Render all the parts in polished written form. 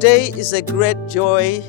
Today is a great joy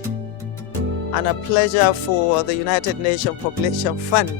and a pleasure for the United Nations Population Fund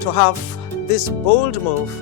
to have this bold move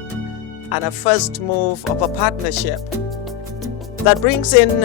and a first move of a partnership that brings in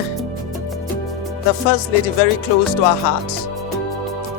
the First Lady very close to our hearts,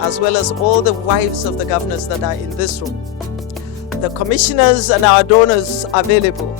as well as all the wives of the governors that are in this room, the commissioners and our donors available,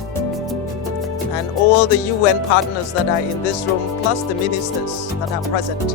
and all the UN partners that are in this room, plus the ministers that are present,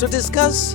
to discuss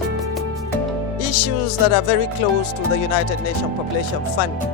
issues that are very close to the United Nations Population Fund.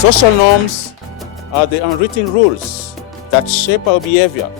Social norms are the unwritten rules that shape our behavior,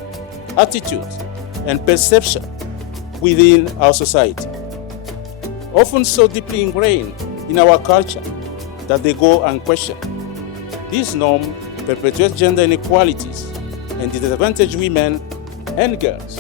attitude, and perception within our society, often so deeply ingrained in our culture that they go unquestioned. This norm perpetuates gender inequalities and disadvantages women and girls.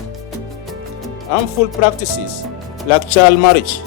Harmful practices like child marriage,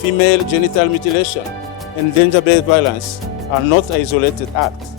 female genital mutilation, and gender-based violence are not isolated acts,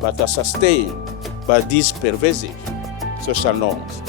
but are sustained by these pervasive social norms.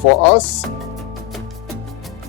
For us,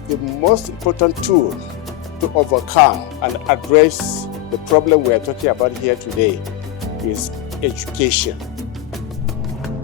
the most important tool to overcome and address the problem we are talking about here today is education.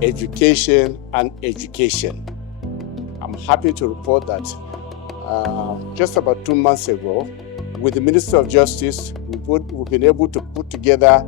Education and education. I'm happy to report that just about 2 months ago, with the Minister of Justice, we've been able to put together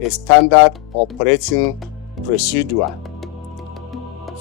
a standard operating procedure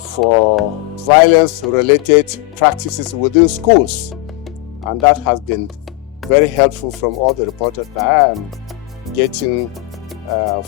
for violence-related practices within schools. And that has been very helpful from all the reports that I am getting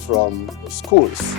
from schools.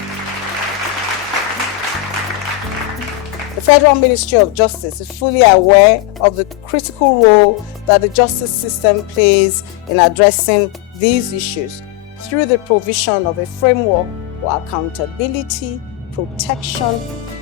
The Federal Ministry of Justice is fully aware of the critical role that the justice system plays in addressing these issues through the provision of a framework for accountability, protection,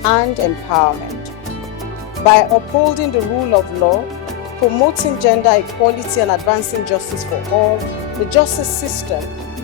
and empowerment. By upholding the rule of law, promoting gender equality, and advancing justice for all, the justice system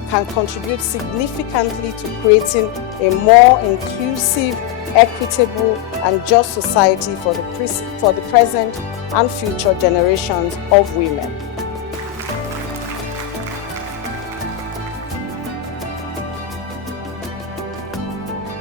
can contribute significantly to creating a more inclusive, equitable, and just society for the present and future generations of women.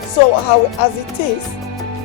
So as it is,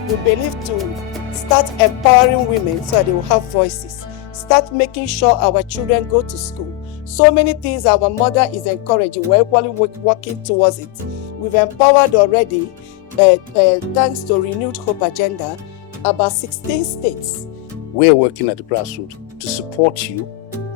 we believe to start empowering women so that they will have voices. Start making sure our children go to school. So many things our mother is encouraging, we're equally working towards it. We've empowered already, thanks to Renewed Hope Agenda, about 16 states. We're working at the grassroots to support you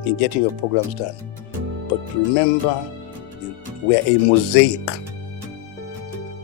in getting your programs done. But remember, we're a mosaic,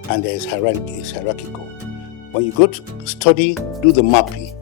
and there is hierarchical. When you go to study, do the mapping.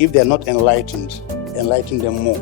If they're not enlightened, enlighten them more.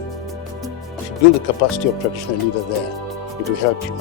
If you build the capacity of traditional leaders there, it will help you.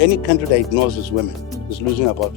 Any country that ignores its women is losing about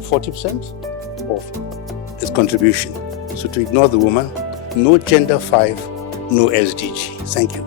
40% of its contribution. So to ignore the woman, no Gender 5, no SDG. Thank you.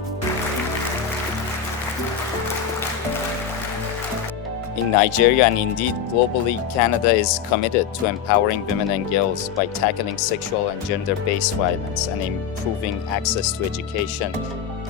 In Nigeria and indeed globally, Canada is committed to empowering women and girls by tackling sexual and gender-based violence and improving access to education,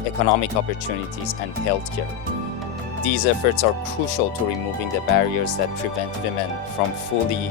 economic opportunities, and healthcare. These efforts are crucial to removing the barriers that prevent women from fully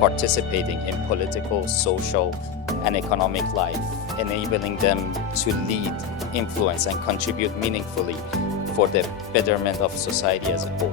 participating in political, social, and economic life, enabling them to lead, influence, and contribute meaningfully for the betterment of society as a whole.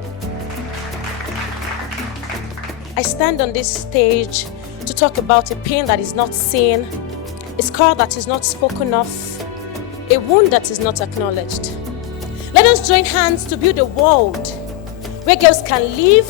I stand on this stage to talk about a pain that is not seen, a scar that is not spoken of, a wound that is not acknowledged. Let us join hands to build a world where girls can live,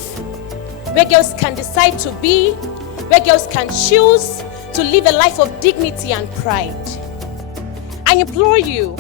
where girls can decide to be, where girls can choose to live a life of dignity and pride. I implore you,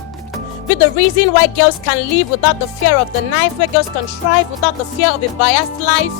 be the reason why girls can live without the fear of the knife, where girls can thrive without the fear of a biased life,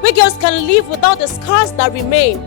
where girls can live without the scars that remain,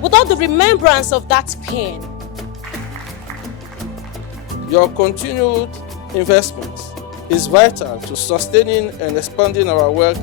without the remembrance of that pain. Your continued investment is vital to sustaining and expanding our work,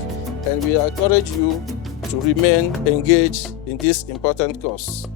and we encourage you to remain engaged in this important cause.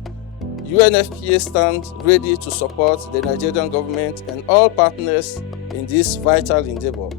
UNFPA stands ready to support the Nigerian government and all partners in this vital endeavor.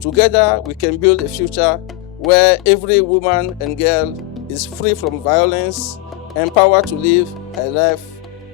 Together, we can build a future where every woman and girl is free from violence, empowered to live a life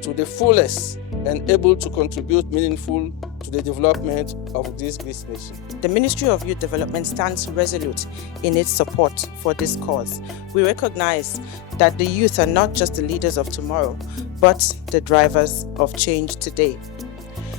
to the fullest, and able to contribute meaningfully to the development of this business. The Ministry of Youth Development stands resolute in its support for this cause. We recognize that the youth are not just the leaders of tomorrow, but the drivers of change today.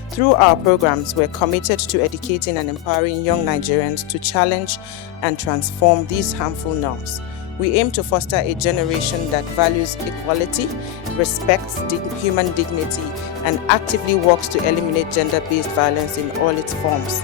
Through our programs, we're committed to educating and empowering young Nigerians to challenge and transform these harmful norms. We aim to foster a generation that values equality, respects human dignity, and actively works to eliminate gender-based violence in all its forms.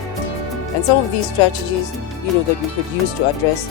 And some of these strategies, that we could use to address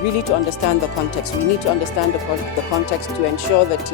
really to understand the context. We need to understand the context to ensure that,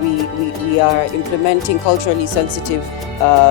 we are implementing culturally sensitive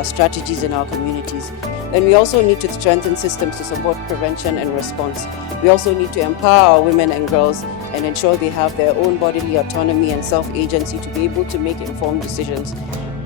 strategies in our communities. Then we also need to strengthen systems to support prevention and response. We also need to empower our women and girls and ensure they have their own bodily autonomy and self-agency to be able to make informed decisions.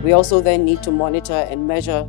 We also then need to monitor and measure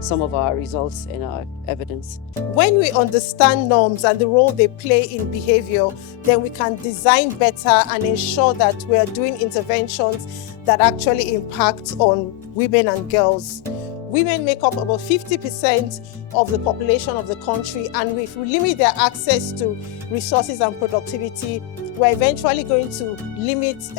some of our results and our evidence. When we understand norms and the role they play in behavior, then we can design better and ensure that we are doing interventions that actually impact on women and girls. Women make up about 50% of the population of the country, and if we limit their access to resources and productivity, we're eventually going to limit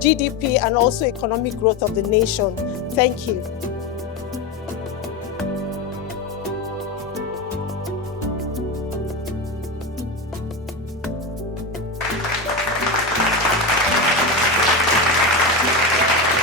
GDP and also economic growth of the nation. Thank you.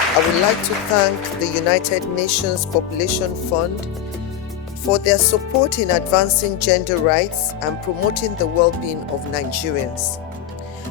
I would like to thank the United Nations Population Fund for their support in advancing gender rights and promoting the well-being of Nigerians.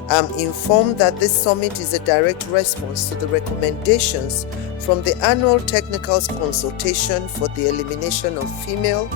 I'm informed that this summit is a direct response to the recommendations from the annual technical consultation for the elimination of female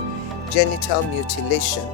genital mutilation.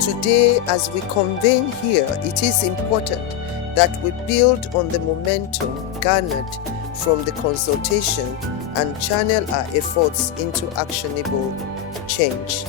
Today, as we convene here, it is important that we build on the momentum garnered from the consultation and channel our efforts into actionable change.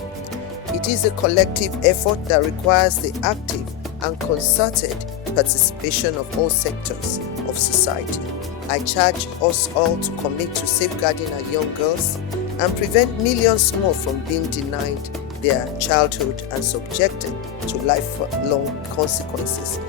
It is a collective effort that requires the active and concerted participation of all sectors of society. I charge us all to commit to safeguarding our young girls and prevent millions more from being denied their childhood and subjected to lifelong consequences.